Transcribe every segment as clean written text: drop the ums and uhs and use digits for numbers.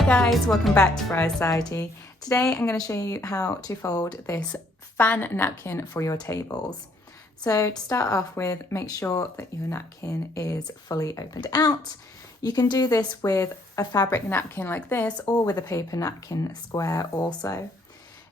Hi guys, welcome back to Fry Society. Today I'm going to show you how to fold this fan napkin for your tables. So to start off with, make sure that your napkin is fully opened out. You can do this with a fabric napkin like this or with a paper napkin square also.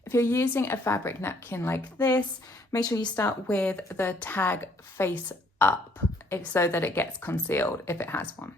If you're using a fabric napkin like this, make sure you start with the tag face up so that it gets concealed if it has one.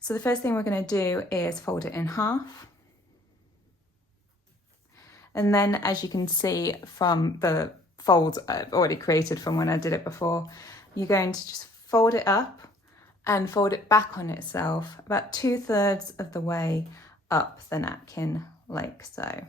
So the first thing we're going to do is fold it in half. And then, as you can see from the folds I've already created from when I did it before, you're going to just fold it up and fold it back on itself about 2/3 of the way up the napkin, like so.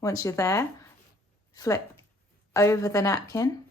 Once you're there, flip over the napkin,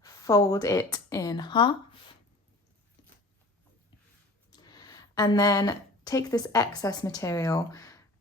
fold it in half, and then take this excess material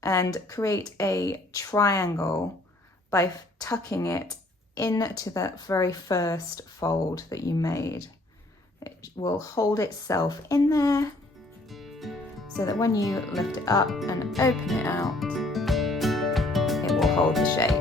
and create a triangle by tucking it into that very first fold that you made. It will hold itself in there so that when you lift it up and open it out, it will hold the shape.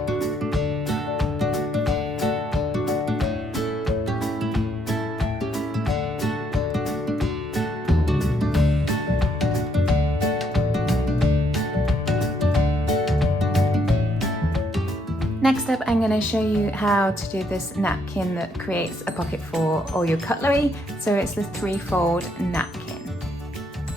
Next up, I'm going to show you how to do this napkin that creates a pocket for all your cutlery. So it's the 3-fold napkin.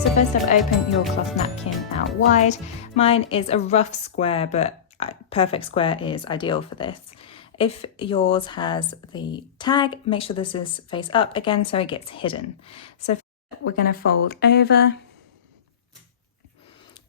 So first up, open your cloth napkin out wide. Mine is a rough square, but perfect square is ideal for this. If yours has the tag, make sure this is face up again so it gets hidden. So we're going to fold over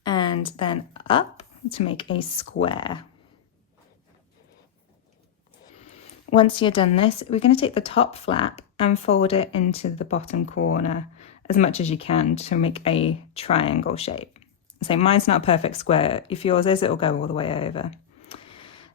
and then up to make a square. Once you're done this, we're going to take the top flap and fold it into the bottom corner as much as you can to make a triangle shape. So mine's not a perfect square. If yours is, it'll go all the way over.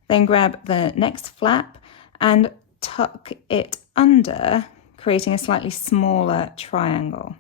Then grab the next flap and tuck it under, creating a slightly smaller triangle.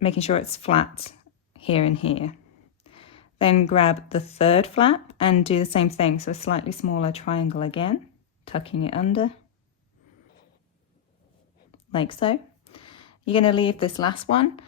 Making sure it's flat here and here. Then grab the third flap and do the same thing, so a slightly smaller triangle again, tucking it under, like so. You're going to leave this last one,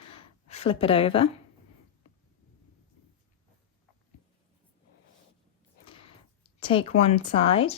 flip it over, take one side,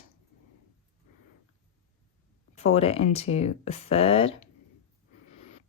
fold it into the third,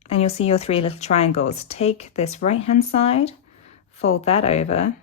and you'll see your 3 little triangles. Take this right-hand side, fold that over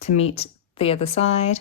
to meet the other side,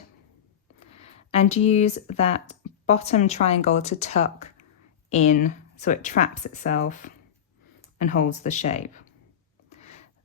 and use that bottom triangle to tuck in so it traps itself and holds the shape.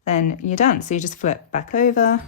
Then you're done. So you just flip back over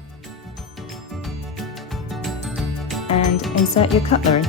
and insert your cutlery.